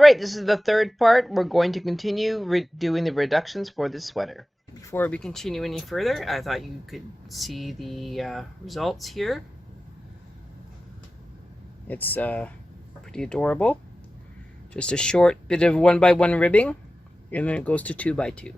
right, this is the third part. We're going to continue doing the reductions for this sweater. Before we continue any further, I thought you could see the results here. It's pretty adorable. Just a short bit of 1x1 ribbing, and then it goes to 2x2.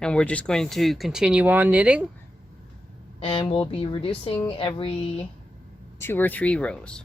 And we're just going to continue on knitting, and we'll be reducing every 2 or 3 rows.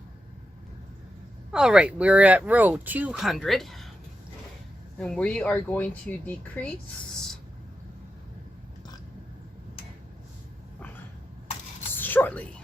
All right, we're at row 200, and we are going to decrease shortly.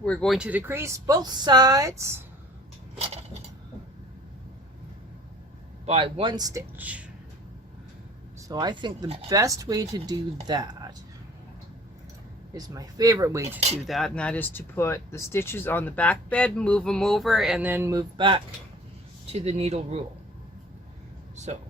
We're going to decrease both sides by 1 stitch. So I think the best way to do that is my favorite way to do that, and that is to put the stitches on the back bed, move them over, and then move back to the needle rule. So,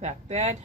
back bed,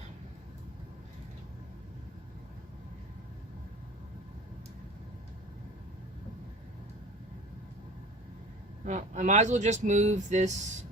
well, I might as well just move this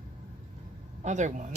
other one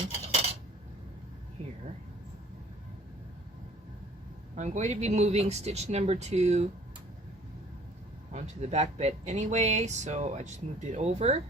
here. I'm going to be moving stitch number 2 onto the back bed anyway, so I just moved it over.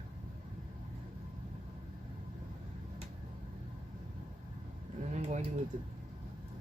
And then I'm going to move the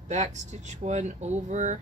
back stitch one over,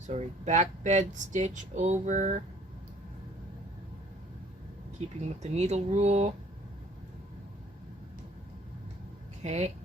sorry, back bed stitch over, keeping with the needle rule. Okay,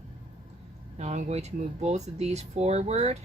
now I'm going to move both of these forward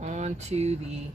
onto the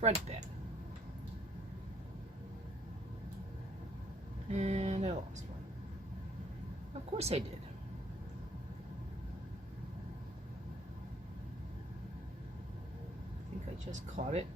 front bed. And I lost one. Of course I did. I think I just caught it.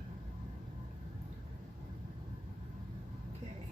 Okay.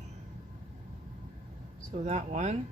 So that one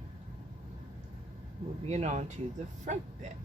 moving onto the front bed.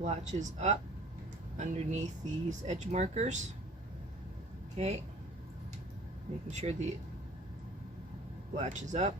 Latches up underneath these edge markers. Okay, making sure the latches up.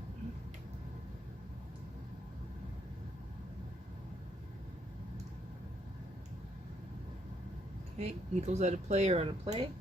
Okay, needles out of play or out of play.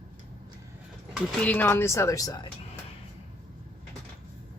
Repeating on this other side.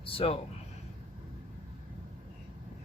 So,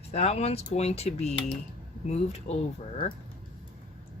if that one's going to be moved over,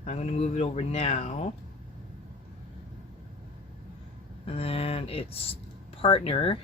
I'm going to move it over now, and then its partner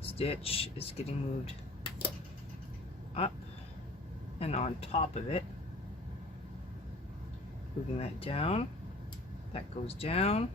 stitch is getting moved up and on top of it, moving that down, that goes down,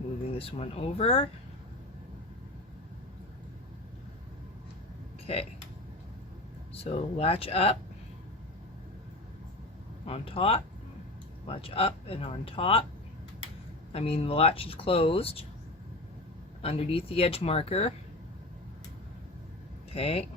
moving this one over. Okay, so latch up on top, latch up and on top. I mean, the latch is closed underneath the edge marker. Okay,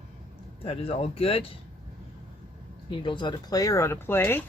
that is all good. Needles out of play or out of play.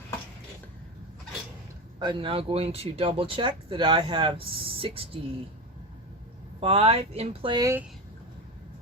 I'm now going to double check that I have 65 in play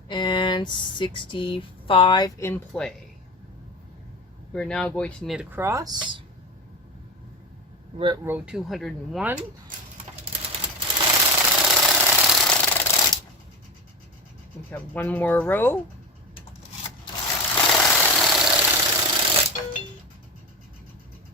and 65 in play. We're now going to knit across. We're at row 201. We have one more row.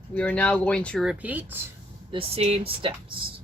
We are now going to repeat the same steps.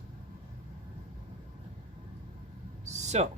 So,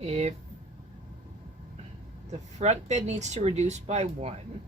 if the front bed needs to reduce by 1,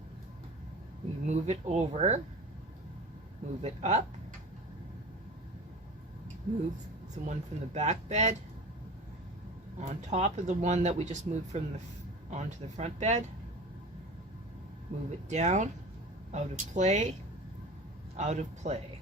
we move it over, move it up, move the one from the back bed on top of the one that we just moved from the onto the front bed, move it down, out of play, out of play.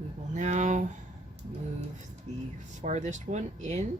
We will now move the farthest one in,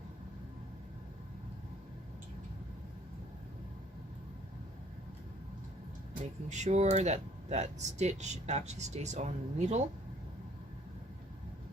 Making sure that that stitch actually stays on the needle.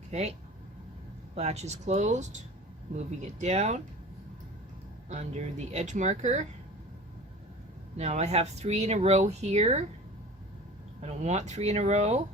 Okay, latch is closed, moving it down under the edge marker. Now I have 3 in a row here. I don't want 3 in a row,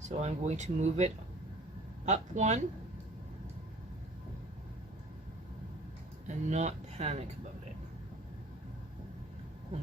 so I'm going to move it up 1 and not panic about it.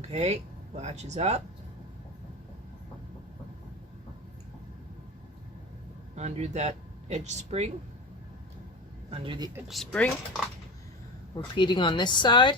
Okay, latch is up. Under that edge spring, under the edge spring. Repeating on this side.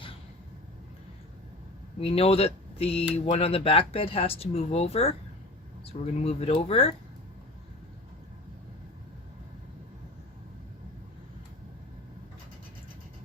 We know that the one on the back bed has to move over, so we're going to move it over.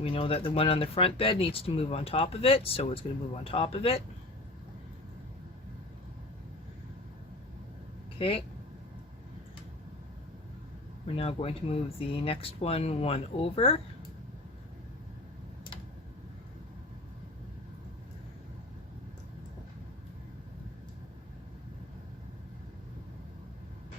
We know that the one on the front bed needs to move on top of it, so it's going to move on top of it. Okay. We're now going to move the next one over.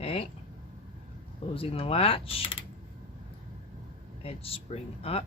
Okay, closing the latch, edge spring up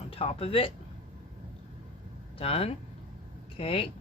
on top of it, done. Okay,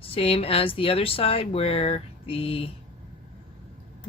same as the other side where we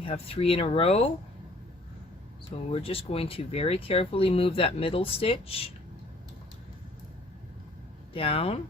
have 3 in a row, so we're just going to very carefully move that middle stitch down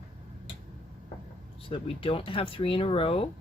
so that we don't have 3 in a row.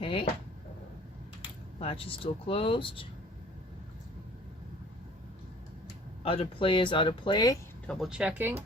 Okay, latch is still closed. Out of play is out of play. Double checking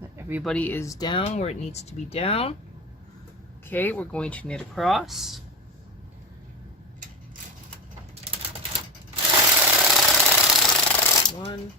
that everybody is down where it needs to be down. Okay, we're going to knit across. One,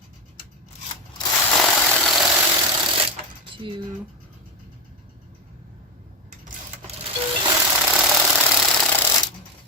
2,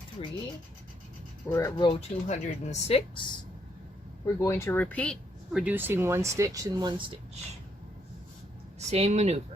3. We're at row 206. We're going to repeat, reducing 1 stitch and 1 stitch. Same maneuver.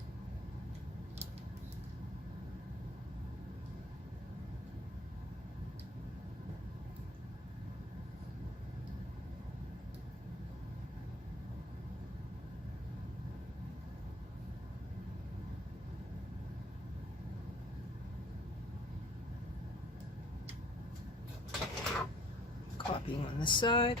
Copying on this side.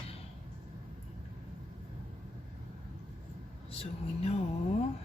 So we know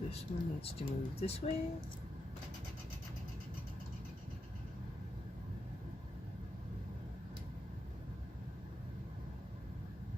this one needs to move this way.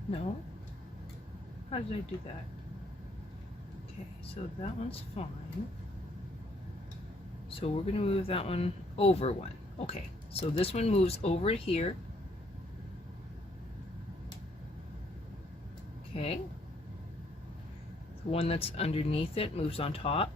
No? How did I do that? Okay, so that one's fine. So we're going to move that one over 1. Okay, so this one moves over here. Okay. The one that's underneath it moves on top.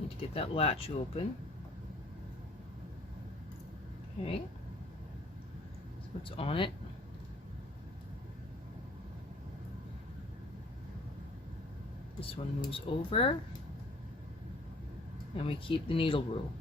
Need to get that latch open. Okay. So it's on it. This one moves over, and we keep the needle rule.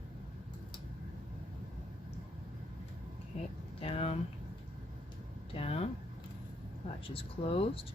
Okay, down, down, latch is closed.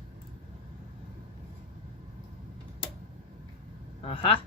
Aha!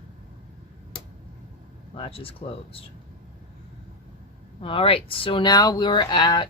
Latch is closed. All right, so now we're at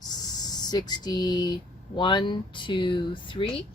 61, 2, 3.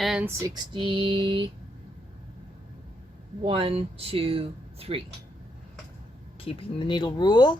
And 61, 2, 3. Keeping the needle rule,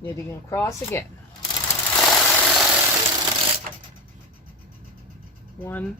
knitting across again. 1,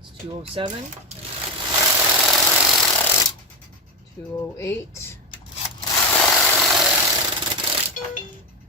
it's 207, 208,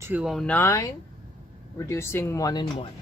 209, reducing 1 and 1.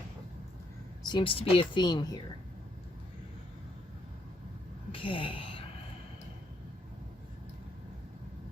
Seems to be a theme here. Okay.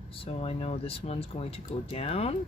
So I know this one's going to go down.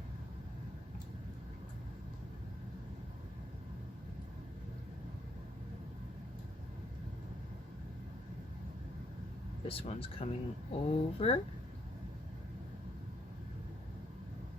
This one's coming over.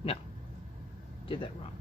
No, did that wrong.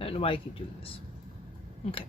I don't know why I keep doing this. Okay.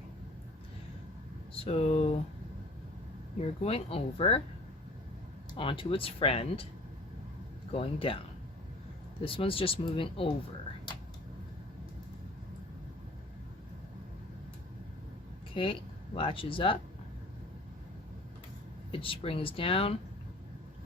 So you're going over onto its friend, going down. This one's just moving over. Okay, latches up. Edge spring is down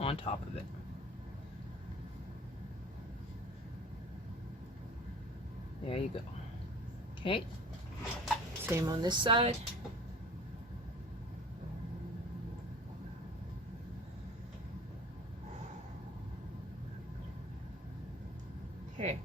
on top of it. There you go. Okay, same on this side. Okay,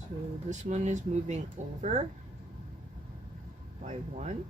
so this one is moving over by 1.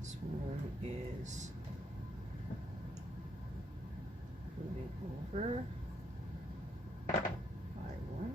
This one is moving over by 1.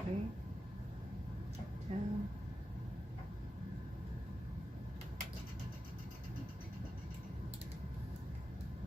Okay, down.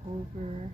Over.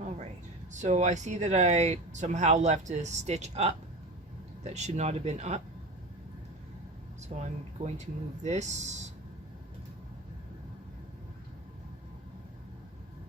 All right, so I see that I somehow left a stitch up that should not have been up. So I'm going to move this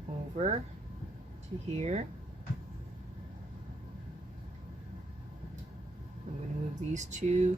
over to here. I'm going to move these two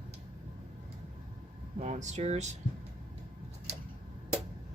monsters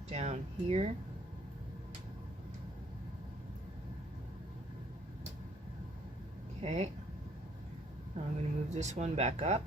down here. Okay, now I'm going to move this one back up.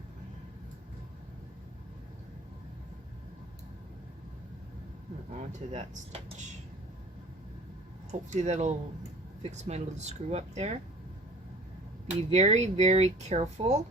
And onto that stitch. Hopefully that'll fix my little screw up there. Be very, very careful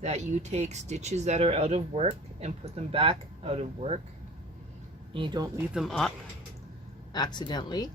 that you take stitches that are out of work and put them back out of work. And you don't leave them up accidentally,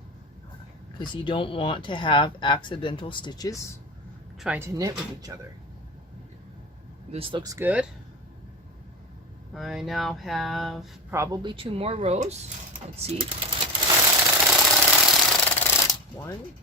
because you don't want to have accidental stitches trying to knit with each other. This looks good. I now have probably 2 more rows. Let's see. 1,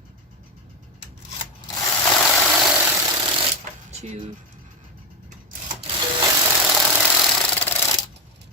2,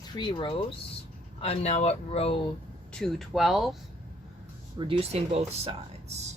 3 rows. I'm now at row 212, reducing both sides.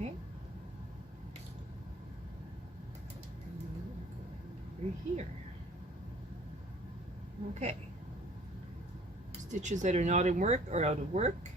Okay. Over here. Okay. Stitches that are not in work are out of work.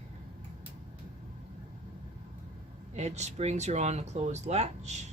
Edge springs are on the closed latch.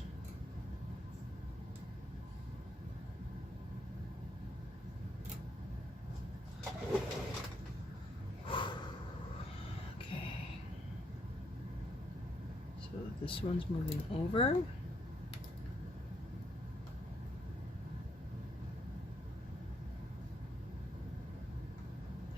So this one's moving over.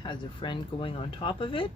Has a friend going on top of it.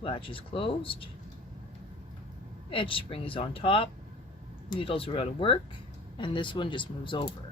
Latch is closed. Edge spring is on top. Needles are out of work. And this one just moves over.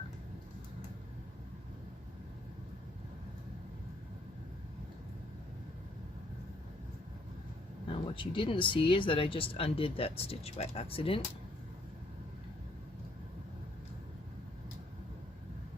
what you didn't see is that I just undid that stitch by accident.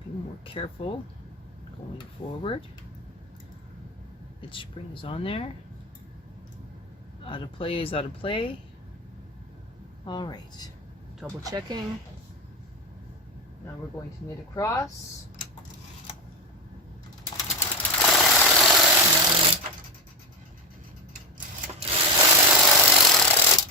Be more careful going forward. It springs on there. Out of play is out of play. All right, double checking. Now we're going to knit across.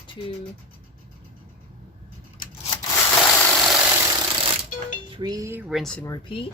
2, 3, rinse and repeat.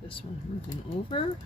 This one's moving over.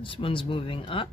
This one's moving up.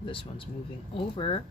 This one's moving over.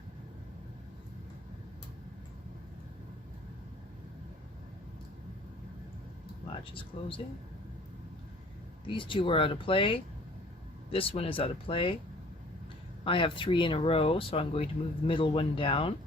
Latch is closing. These two are out of play. This one is out of play. I have 3 in a row, so I'm going to move the middle one down.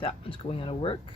That one's going out of work.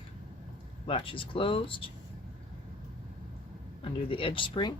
Latch is closed. Under the edge spring.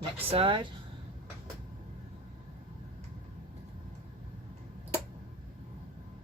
Next side.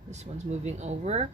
This one's moving over.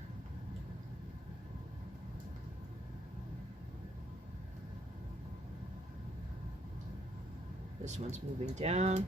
This one's moving down.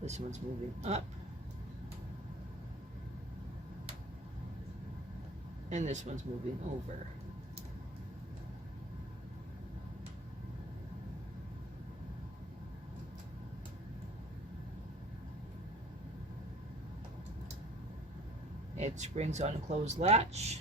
This one's moving up. And this one's moving over. It springs on a closed latch.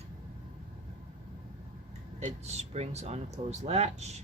It springs on a closed latch.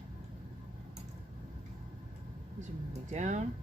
These are moving down.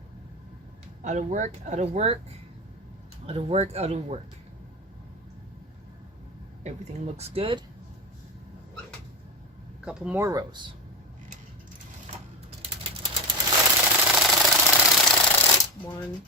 Out of work, out of work, out of work, out of work. Everything looks good. A couple more rows. 1,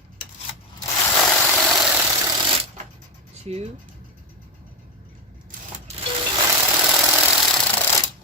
2,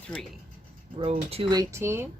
3. Row 218,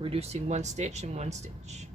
reducing 1 stitch and 1 stitch.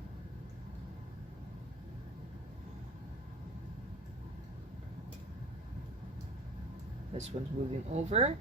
This one's moving over.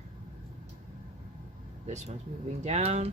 This one's moving down.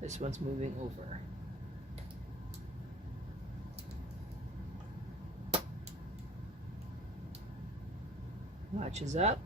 This one's moving over. Latch is up.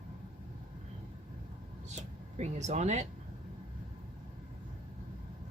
Spring is on it.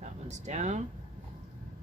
That one's down.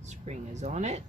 Spring is on it.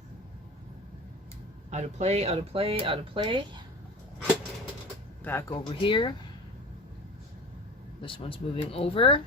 Out of play, out of play, out of play. Back over here. This one's moving over.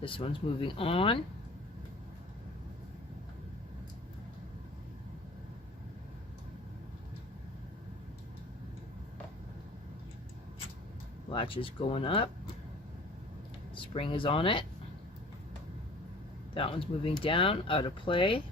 This one's moving on. Latch is going up. Spring is on it. That one's moving down, out of play.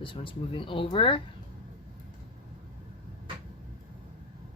This one's moving over.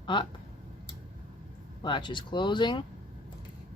Up. Latch is closing.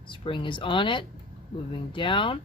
Spring is on it, moving down.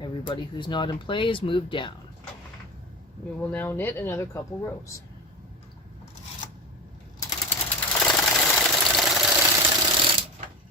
Everybody who's not in play is moved down. We will now knit another couple rows.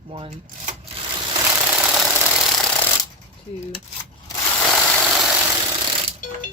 1, 2,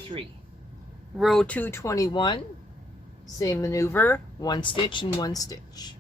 3. Row 221, same maneuver, 1 stitch and 1 stitch.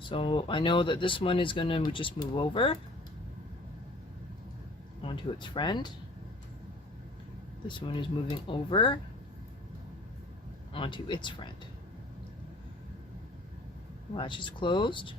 So I know that this one is going to just move over onto its friend. This one is moving over onto its friend. Latch is closed.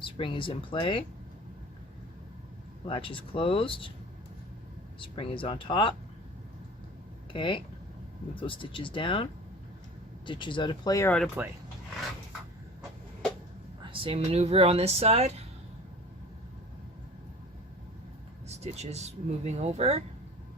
Spring is in play. Latch is closed. Spring is on top. Okay, move those stitches down. Stitches out of play or out of play. Same maneuver on this side. Stitches moving over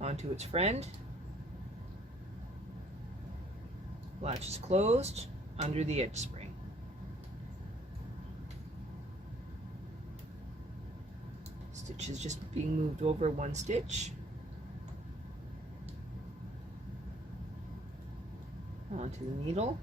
onto its friend. Latch is closed under the edge spring. Stitch is just being moved over one stitch. Onto the needle.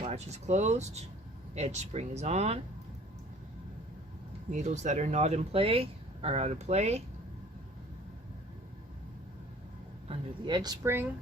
Latch is closed. Edge spring is on. Needles that are not in play are out of play. Under the edge spring.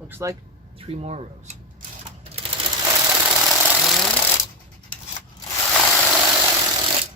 Looks like 3 more rows.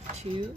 1, 2,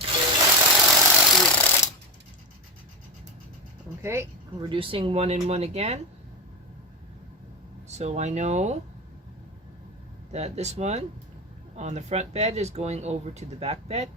3. Okay, I'm reducing 1 and 1 again. So I know that this one on the front bed is going over to the back bed.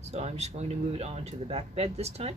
So I'm just going to move it on to the back bed this time.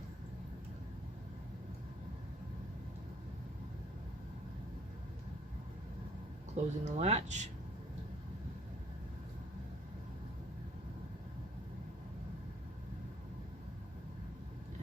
Closing the latch.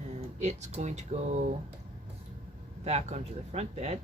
And it's going to go back onto the front bed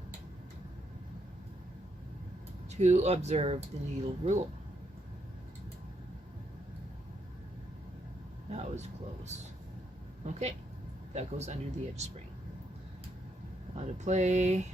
to observe the needle rule. That was close. Okay, that goes under the edge spring. Out of play,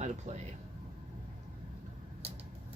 out of play.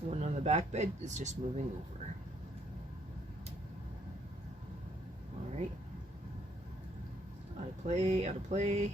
The one on the back bed is just moving over. Alright. Out of play, out of play.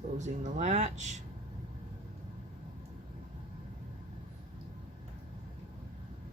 Closing the latch.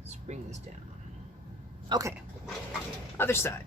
Spring this down. Okay, other side.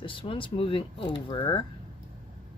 This one's moving over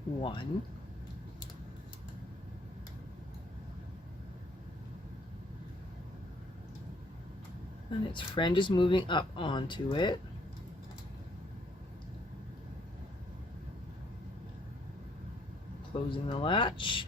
1. And its friend is moving up onto it. Closing the latch.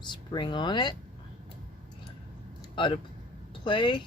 Spring on it. Out of play.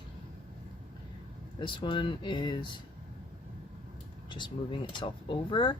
This one is just moving itself over.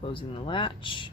Closing the latch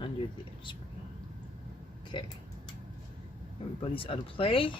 under the edge spring. Okay, everybody's out of play.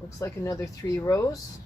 Looks like another 3 rows.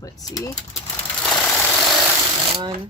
Let's see. 1,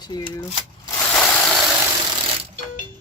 2,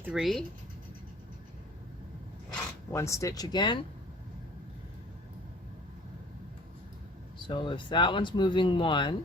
3. 1 stitch again. So if that one's moving 1,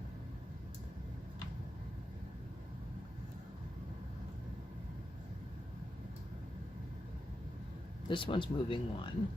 this one's moving 1.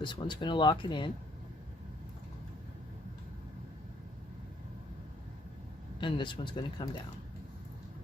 This one's going to lock it in. And this one's going to come down,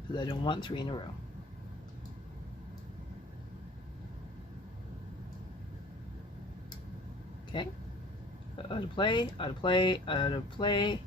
because I don't want 3 in a row. Okay, out of play, out of play, out of play.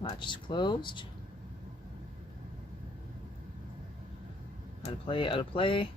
Latch is closed. Out of play, out of play.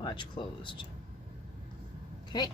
Latch closed. Okay,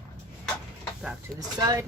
back to the side.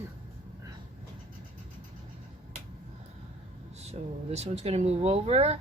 So this one's going to move over.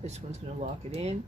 This one's going to lock it in.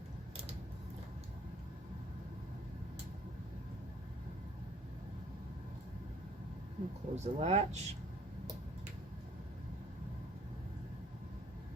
And close the latch.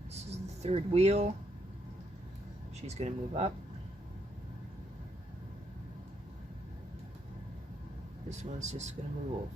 This is the 3rd wheel. She's going to move up. This one's just going to move over.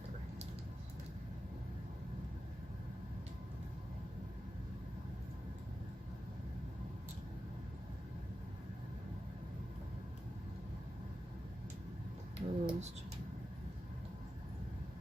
Closed.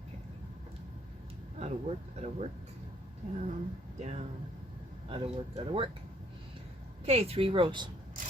Okay. Out of work, out of work. Down, down. Out of work, out of work. Okay, 3 rows. 1,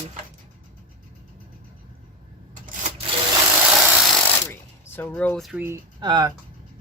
2, 3. So row 3,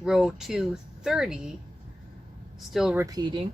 row 2, 30. Still repeating.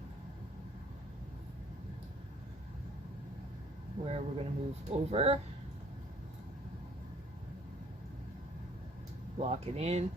Where we're going to move over, lock it in,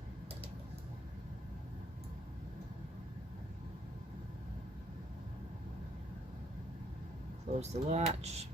close the latch,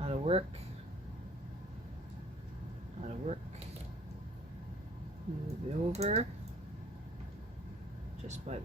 out of work, out of work, move it over, just by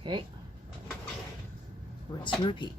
okay, rinse and repeat.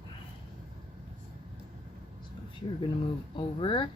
So if you're going to move over,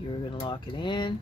you're going to lock it in,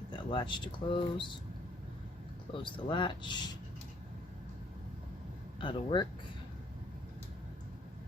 get that latch to close, close the latch, out of work,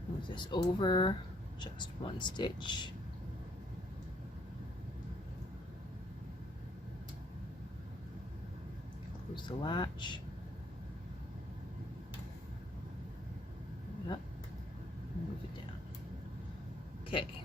move this over, just 1 stitch, close the latch, move it up, move it down. Okay,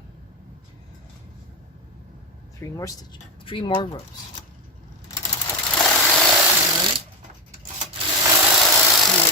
3 more stitches, 3 more rows.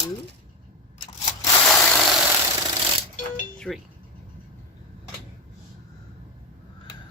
1, 2, 3.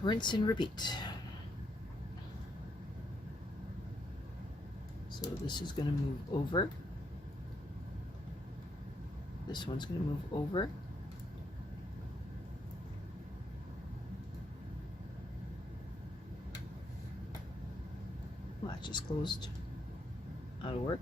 Rinse and repeat. So this is going to move over. This one's going to move over. Latch is closed. Out of work.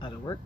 Out of work.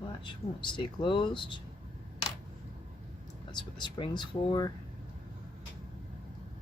Latch won't stay closed. That's what the spring's for.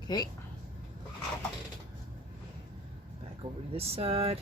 Okay. Back over to this side.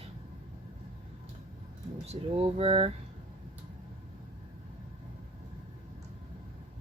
Moves it over.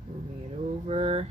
Moving it over.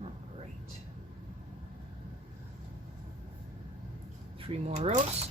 All right. 3 more rows.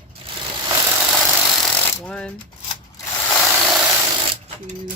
1, 2,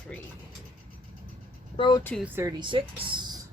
3. Row 236.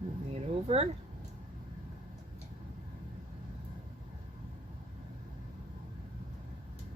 Moving it over.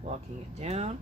Locking it down.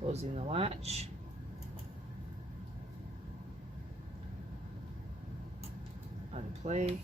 Closing the latch. Out of play.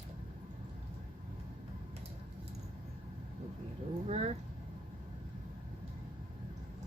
Moving it over.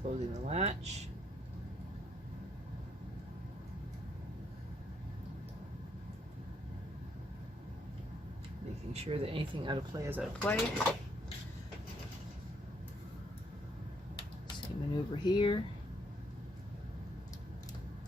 Closing the latch. Making sure that anything out of play is out of play. Same maneuver here.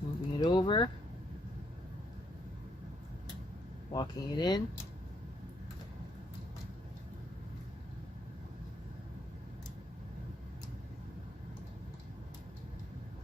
Moving it over. Walking it in.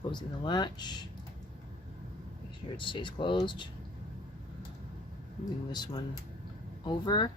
Closing the latch. Make sure it stays closed. Moving this one over.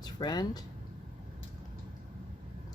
its friend.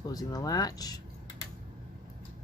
Closing the latch.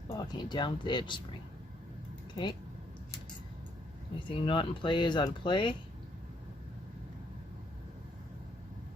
Locking it down with the edge spring. Okay. Anything not in play is out of play.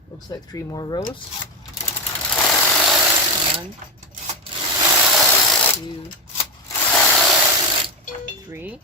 Looks like 3 more rows. 1, 2, 3.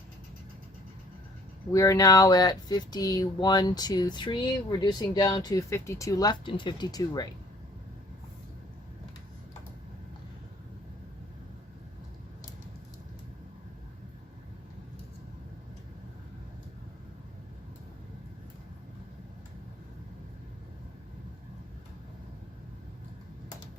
We are now at 51, 2, 3, reducing down to 52 left and 52 right.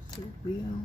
Third wheel.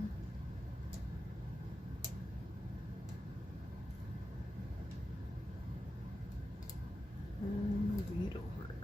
And moving it over.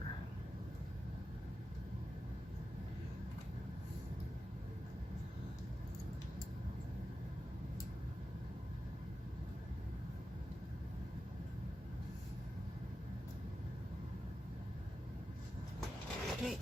Okay.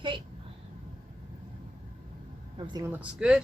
Okay, everything looks good.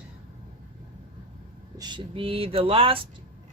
This should be the last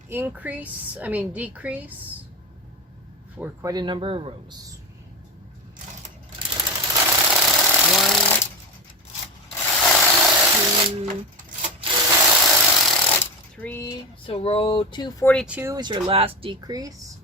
decrease for quite a number of rows. 1, 2, 3. So row 242 is your last decrease.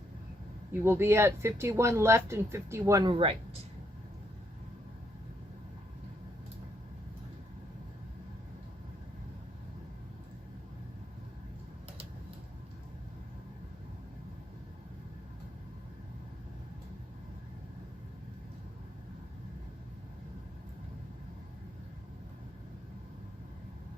You will be at 51 left and 51 right.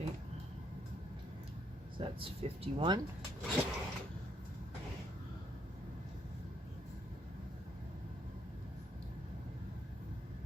Okay, so that's 51.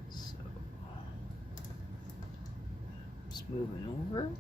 So just moving over.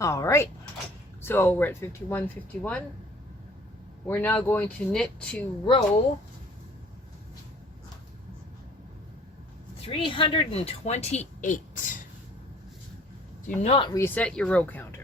All right, so we're at 51, 51. We're now going to knit to row 328. Do not reset your row counter.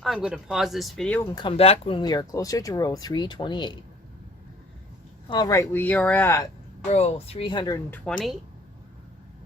I'm going to pause this video and come back when we are closer to row 328. All right, we are at row 320.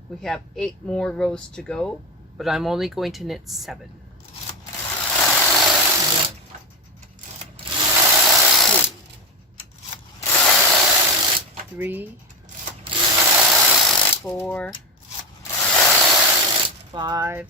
We have 8 more rows to go, but I'm only going to knit 7. 1, 2, 3, 4, 5,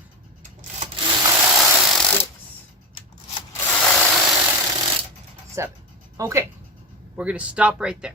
6, 7. Okay, we're going to stop right there.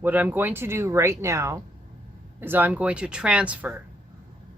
What I'm going to do right now is I'm going to transfer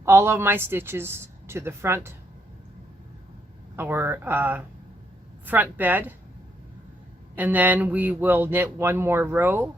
all of my stitches to the front or front bed, and then we will knit 1 more row,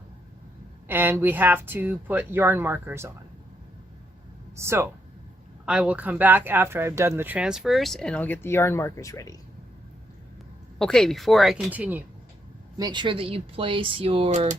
and we have to put yarn markers on. So I will come back after I've done the transfers and I'll get the yarn markers ready. Okay, before I continue, make sure that you place your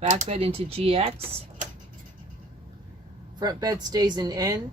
back bed into GX. Front bed stays in N,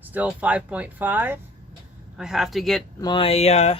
still 5.5. I have to get my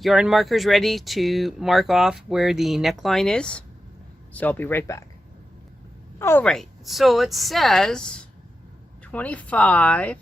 yarn markers ready to mark off where the neckline is, so I'll be right back. All right, so it says 25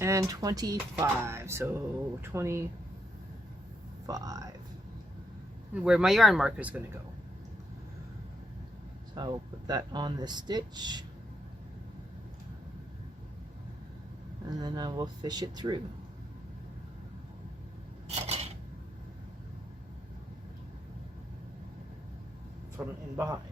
and 25, so 25, where my yarn marker is going to go. So I'll put that on the stitch, and then I will fish it through. From in behind.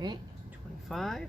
Okay, 25.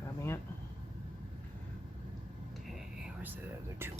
Grabbing it. Okay, where's the other tool?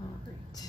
All right.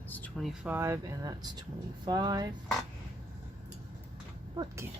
That's 25 and that's 25. Okay.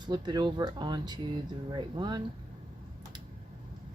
Flip it over onto the right one.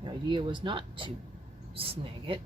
The idea was not to snag it.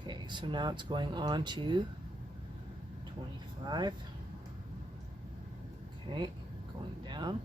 Okay, so now it's going on to 25. Okay, going down.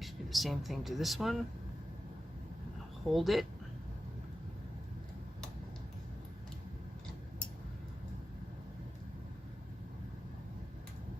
Do the same thing to this one. Hold it.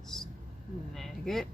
Snag it.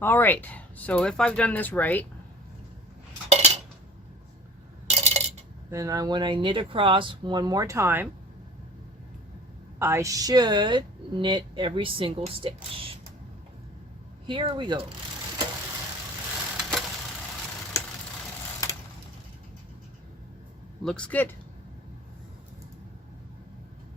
All right, so if I've done this right, then when I knit across one more time, I should knit every single stitch. Here we go. Looks good.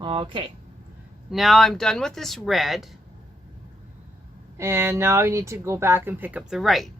Okay, now I'm done with this red, and now I need to go back and pick up the right.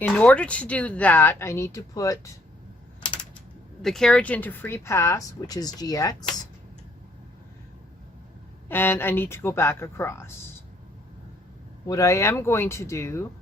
In order to do that, I need to put the carriage into free pass, which is GX, and I need to go back across. What I am going to do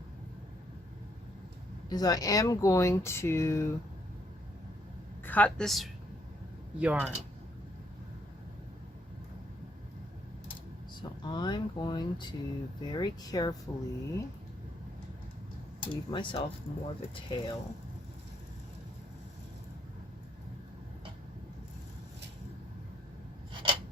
is I am going to cut this yarn. So I'm going to very carefully leave myself more of a tail.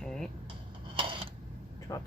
Okay.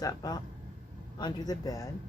it up under the bed.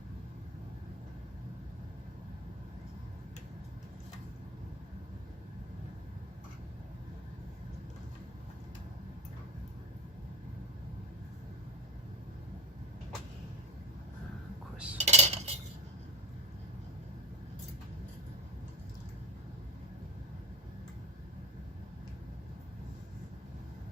Of course.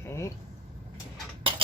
Okay.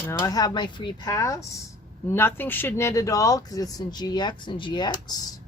Now I have my free pass. Nothing should knit at all because it's in GX and GX.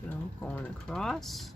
So going across.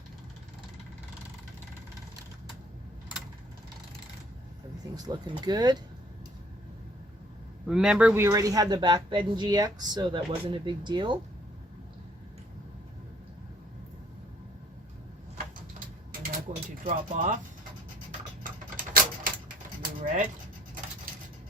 Everything's looking good. Remember, we already had the back bed in GX, so that wasn't a big deal. I'm now going to drop off the red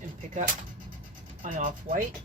and pick up my off-white.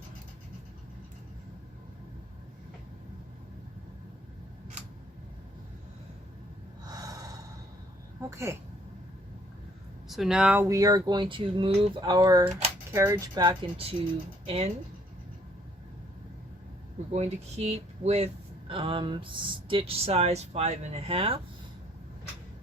Okay, so now we are going to move our carriage back into N. We're going to keep with stitch size 5.5.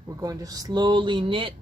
We're going to slowly knit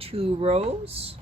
2 rows.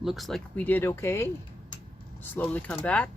Looks like we did okay. Slowly come back.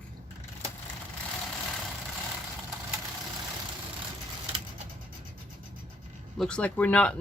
Looks like we're not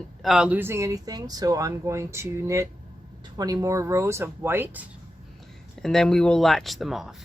losing anything, so I'm going to knit 20 more rows of white, and then we will latch them off.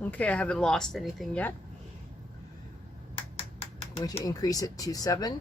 Okay, I haven't lost anything yet. I'm going to increase it to 7.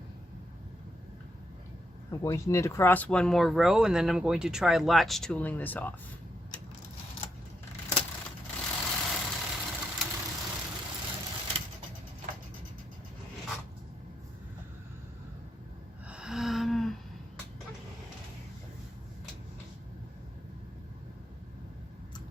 I'm going to knit across 1 more row, and then I'm going to try latch tooling this off.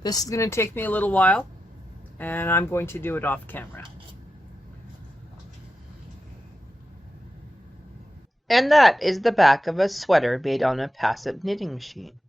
This is going to take me a little while, and I'm going to do it off camera. And that is the back of a sweater made on a passive knitting machine.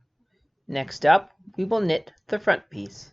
Next up, we will knit the front piece.